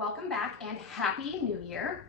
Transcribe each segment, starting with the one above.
welcome back and Happy New Year.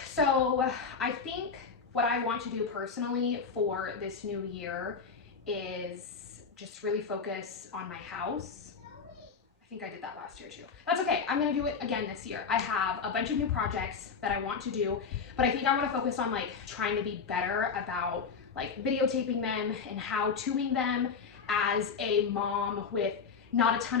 So I think what I want to do personally for this new year is just really focus on my house. I think I did that last year too. That's okay, I'm gonna do it again this year. I have a bunch of new projects that I want to do, but I think I wanna focus on like trying to be better about like videotaping them and how-toing them as a mom with not a ton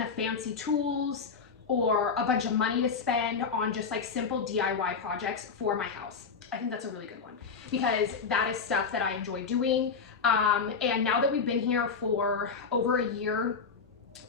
of fancy tools or a bunch of money to spend on just like simple DIY projects for my house. I think that's a really good one because that is stuff that I enjoy doing. And now that we've been here for over a year,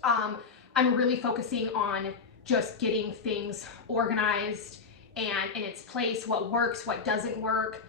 I'm really focusing on just getting things organized and in its place, what works, what doesn't work.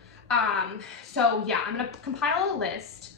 So yeah, I'm gonna compile a list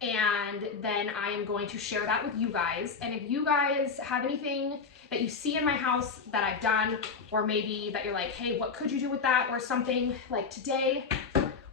and then I am going to share that with you guys. And if you guys have anything that you see in my house that I've done, or maybe that you're like, hey, what could you do with that, or something, like today,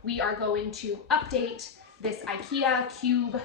we are going to update this IKEA cube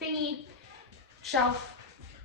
thingy, shelf,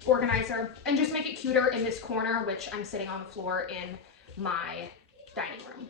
organizer, and just make it cuter in this corner, which I'm sitting on the floor in my dining room.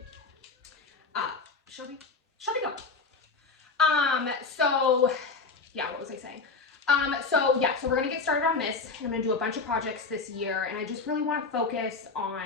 Shall we go? So yeah, what was I saying? So we're gonna get started on this, and I'm gonna do a bunch of projects this year, and I just really wanna focus on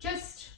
just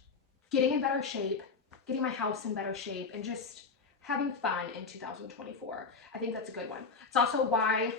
getting in better shape, getting my house in better shape, and just having fun in 2024. I think that's a good one. It's also why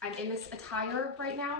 I'm in this attire right now,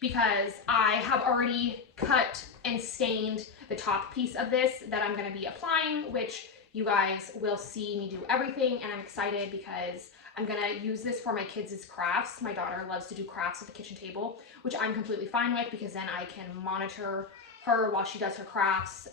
because I have already cut and stained the top piece of this that I'm gonna be applying, which you guys will see me do everything, and I'm excited because I'm gonna use this for my kids' crafts. My daughter loves to do crafts at the kitchen table, which I'm completely fine with because then I can monitor her while she does her crafts,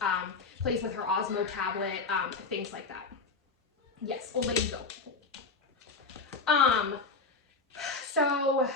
plays with her Osmo tablet, things like that. Yes, old lady go. So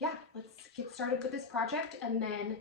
yeah, let's get started with this project, and then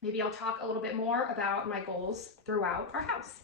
maybe I'll talk a little bit more about my goals throughout our house.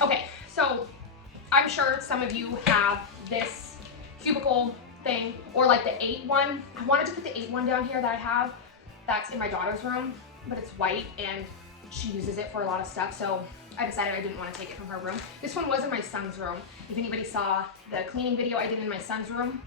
Okay, so I'm sure some of you have this cubicle thing, or like the 8 one. I wanted to put the 8 one down here that I have. That's in my daughter's room, but it's white and she uses it for a lot of stuff, so I decided I didn't want to take it from her room. This one was in my son's room. If anybody saw the cleaning video I did in my son's room,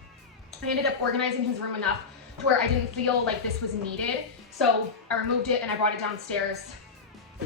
I ended up organizing his room enough to where I didn't feel like this was needed. So I removed it and I brought it downstairs,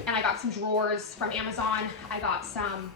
and I got some drawers from Amazon. I got some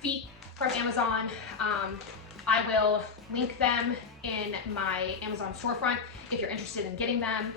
feet from Amazon. I will link them in my Amazon storefront if you're interested in getting them.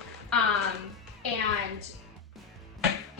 And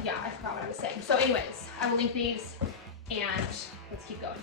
yeah, I forgot what I was saying. So anyways, I will link these, and let's keep going.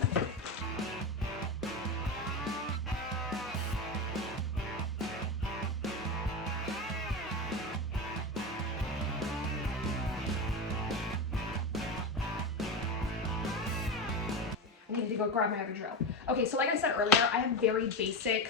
I need to go grab my other drill. Okay, so like I said earlier, I have very basic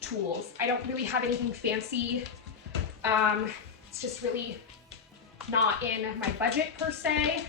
tools. I don't really have anything fancy. It's just really not in my budget per se.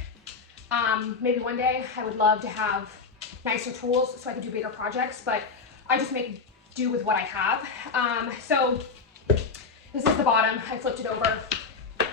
Maybe one day I would love to have nicer tools so I could do bigger projects, but I just make do with what I have. So this is the bottom. I flipped it over,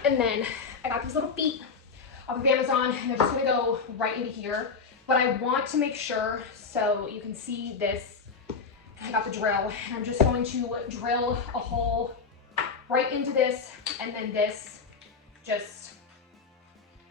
and then I got these little feet off of Amazon, and they're just gonna go right into here. But I want to make sure, so you can see this, I got the drill, and I'm just going to drill a hole right into this, and then this just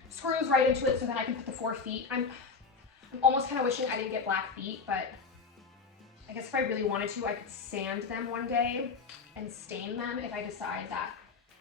screws right into it, so then I can put the 4 feet. I'm almost kind of wishing I didn't get black feet, but I guess if I really wanted to, I could sand them one day and stain them if I decide that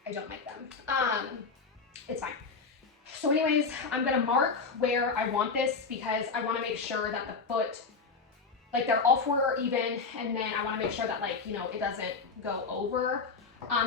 I don't like them. It's fine. So anyways, I'm gonna mark where I want this because I wanna make sure that the foot, like they're all four are even, and then I wanna make sure that like, you know, it doesn't go over.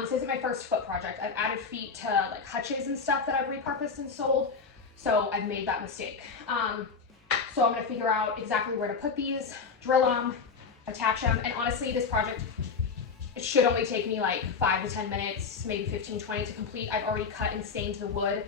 This isn't my first foot project. I've added feet to like hutches and stuff that I've repurposed and sold. So I've made that mistake. So I'm gonna figure out exactly where to put these, drill them, attach them. And honestly, this project, it should only take me like 5 to 10 minutes, maybe 15, 20 to complete. I've already cut and stained the wood.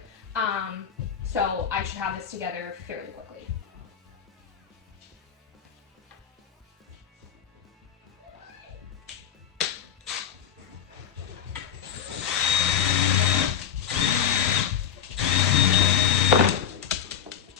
So I should have this together fairly quickly.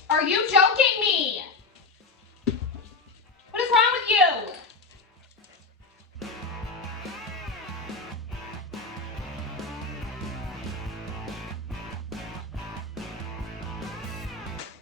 Are you joking me? What is wrong with you?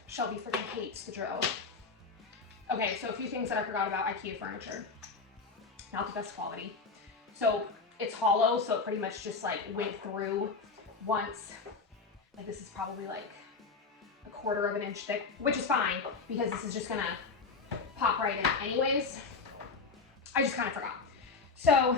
Shelby freaking hates the drill. Okay, so a few things that I forgot about IKEA furniture. Not the best quality. So it's hollow, so it pretty much just like went through once. Like this is probably like 1/4 of an inch thick, which is fine because this is just gonna pop right in anyways. I just kind of forgot. So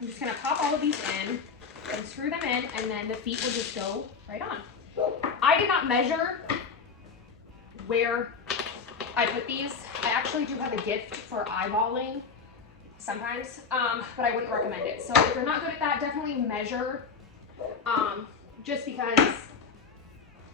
I'm just gonna pop all of these in and screw them in, and then the feet will just go right on. I did not measure where I put these. I actually do have a gift for eyeballing sometimes, but I wouldn't recommend it. So if you're not good at that, definitely measure, just because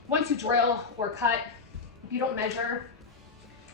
once you drill or cut, if you don't measure,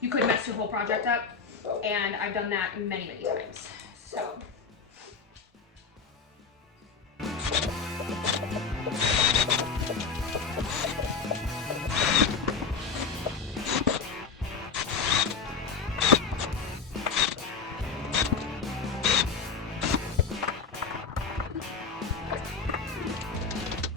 you could mess your whole project up, and I've done that many, many times. So.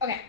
Okay,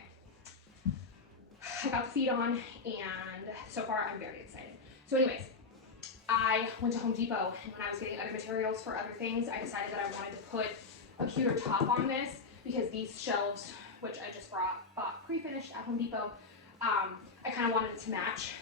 I got the feet on, and so far I'm very excited. So anyways, I went to Home Depot, and when I was getting other materials for other things, I decided that I wanted to put a cuter top on this because these shelves, which I just bought pre-finished at Home Depot, I kind of wanted it to match.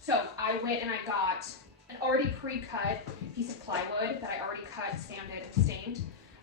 So I went and I got an already pre-cut piece of plywood that I already cut, sanded, and stained.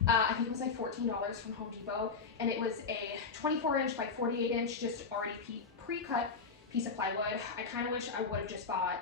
I think it was like $14 from Home Depot, and it was a 24-inch by 48-inch, just already pre-cut piece of plywood. I kind of wish I would have just bought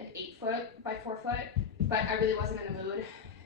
an 8-foot by 4-foot, but I really wasn't in the mood,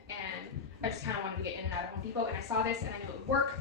and I just kind of wanted to get in and out of Home Depot, and I saw this and I knew it would work,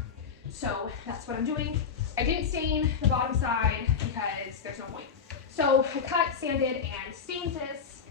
so that's what I'm doing. I didn't stain the bottom side because there's no point. So I cut, sanded, and stained this,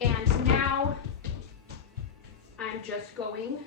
and now I'm just going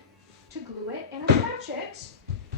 to glue it and attach it,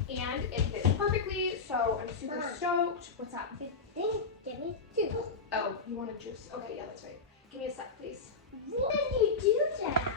and it fits perfectly, so I'm super stoked. What's that? Give me juice. Oh, you want a juice? Okay, yeah, that's right. Give me a sec, please. When did you do that?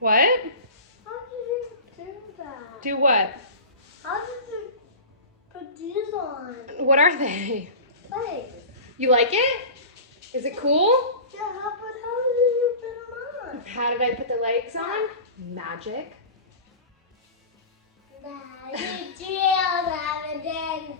What? How did you do that? Do what? How did you put these on? What are they? Legs. You like it? Is it cool? Yeah, but how did you put them on? How did I put the legs on? Magic. Nah, you drill them and then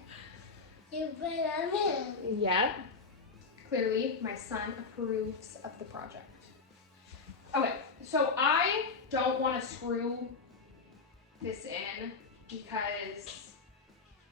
you put them in. Yeah. Clearly, my son approves of the project. Okay, so I don't want to screw this in because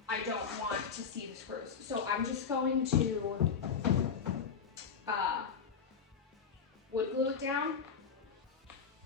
I don't want to see the screws. So I'm just going to wood glue it down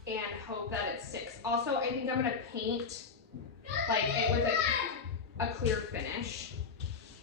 and hope that it sticks. Also, I think I'm going to paint like it with a clear finish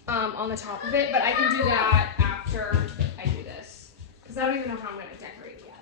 on the top of it, but I can do that after I do this because I don't even know how I'm going to decorate yet.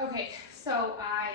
Okay, so I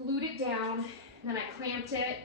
glued it down, then I clamped it,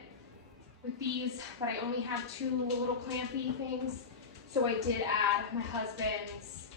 with these, but I only have 2 little clampy things. So I did add my husband's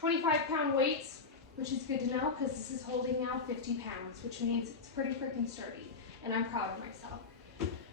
25-pound weights, which is good to know because this is holding now 50 pounds, which means it's pretty freaking sturdy, and I'm proud of myself.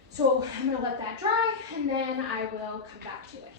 So I'm gonna let that dry, and then I will come back to it.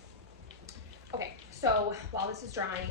Okay, so while this is drying,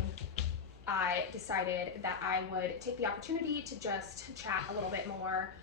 I decided that I would take the opportunity to just chat a little bit more.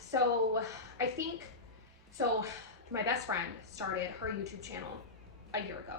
So my best friend started her YouTube channel a year ago.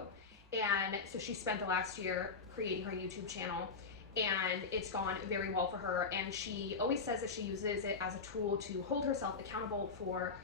And so she spent the last year creating her YouTube channel, and it's gone very well for her. And she always says that she uses it as a tool to hold herself accountable for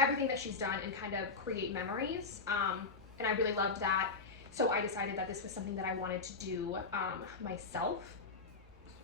everything that she's done and kind of create memories. And I really loved that. So I decided that this was something that I wanted to do myself.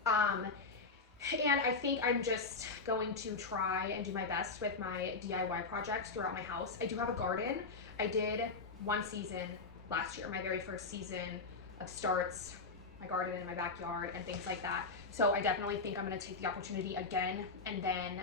And I think I'm just going to try and do my best with my DIY projects throughout my house. I do have a garden. I did one season last year, my very first season of starts, my garden in my backyard and things like that. So I definitely think I'm gonna take the opportunity again and then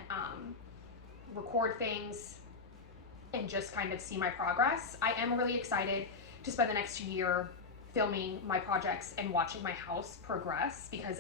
record things and just kind of see my progress. I am really excited to spend the next year filming my projects and watching my house progress, because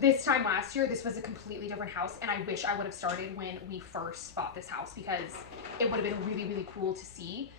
this time last year, this was a completely different house, and I wish I would have started when we first bought this house because it would have been really, really cool to see.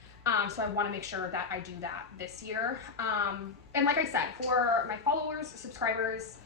So I want to make sure that I do that this year. And like I said, for my followers, subscribers,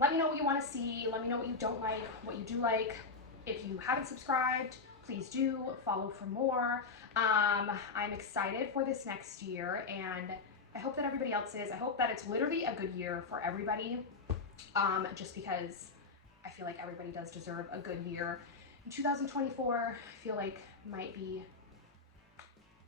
let me know what you want to see. Let me know what you don't like, what you do like. If you haven't subscribed, please do follow for more. I'm excited for this next year, and I hope that everybody else is. I hope that it's literally a good year for everybody. Just because I feel like everybody does deserve a good year. In 2024, I feel like might be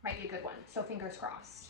a good one. So fingers crossed.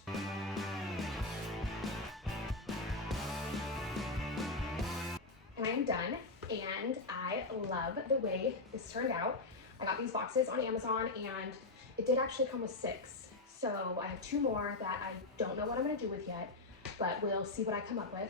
And I am done, and I love the way this turned out. I got these boxes on Amazon, and it did actually come with 6. So I have 2 more that I don't know what I'm gonna do with yet, but we'll see what I come up with.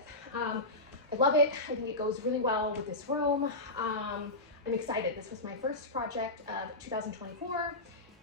I love it. I think it goes really well with this room. I'm excited. This was my first project of 2024.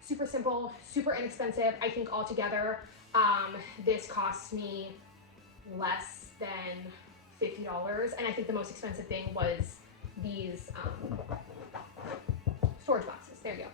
Super simple, super inexpensive. I think altogether, this cost me less than $50. And I think the most expensive thing was these storage boxes. There you go.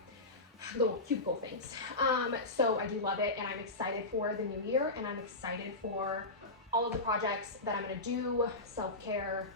Little cubicle things. So I do love it, and I'm excited for the new year, and I'm excited for all of the projects that I'm gonna do, self-care,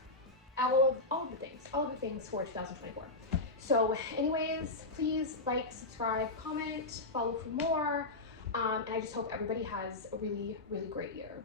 all of the things for 2024. So anyways, please like, subscribe, comment, follow for more, and I just hope everybody has a really, really great year.